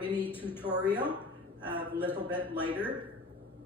mini tutorial, a little bit lighter.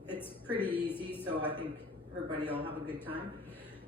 It's pretty easy, so I think everybody will have a good time.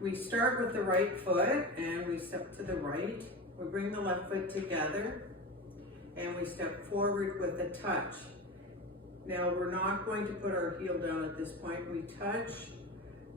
We start with the right foot and we step to the right. We bring the left foot together and we step forward with a touch. Now we're not going to put our heel down at this point. We touch,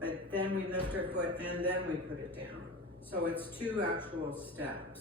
but then we lift our foot and then we put it down. So it's 2 actual steps.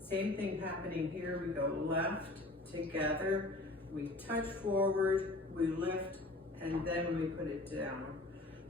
Same thing happening here. We go left, together, we touch forward, we lift, and then we put it down.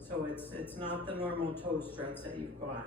So it's not the normal toe struts that you've got.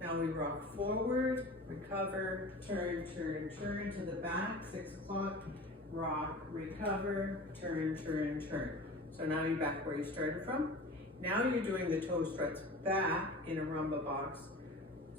Now we rock forward, recover, turn, turn, turn to the back, 6 o'clock, rock, recover, turn, turn, turn. So now you're back where you started from. Now you're doing the toe struts back in a rumba box.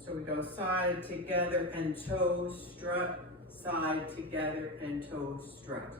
So we go side, together, and toe strut, side, together, and toe strut.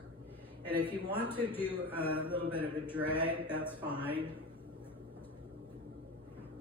And if you want to do a little bit of a drag, that's fine.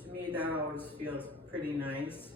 To me, that always feels pretty nice.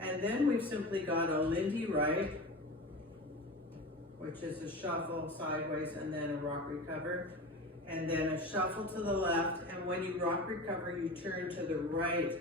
And then we've simply got a Lindy right, which is a shuffle sideways and then a rock recover. And then a shuffle to the left. And when you rock recover, you turn to the right,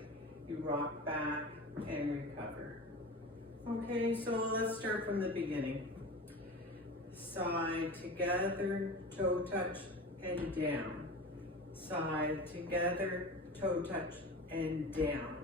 you rock back and recover. Okay, so let's start from the beginning. Side, together, toe touch, and down. Side, together, toe touch, and down.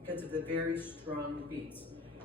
Because of the very strong beats.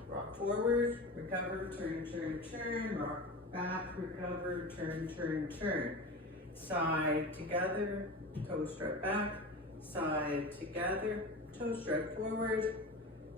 Rock forward, recover, turn, turn, turn, rock back, recover, turn, turn, turn. Side, together, toe strut back, side, together, toe strut forward,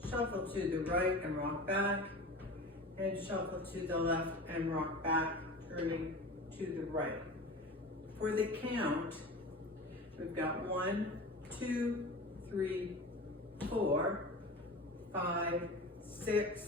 shuffle to the right and rock back, and shuffle to the left and rock back, turning to the right. For the count, we've got 1, 2, 3, 4, 5, 6,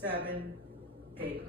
7, 8.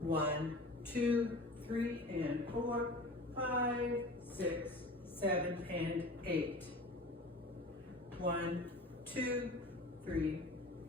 1, 2, 3, and 4, 5, 6, 7, and 8. 1, 2, 3,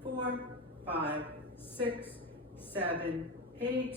4, 5, 6, 7, 8.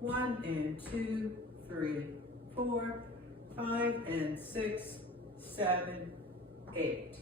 1 and 2, 3, 4, 5, and 6, 7, 8.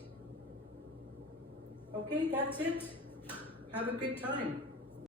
Okay, that's it. Have a good time.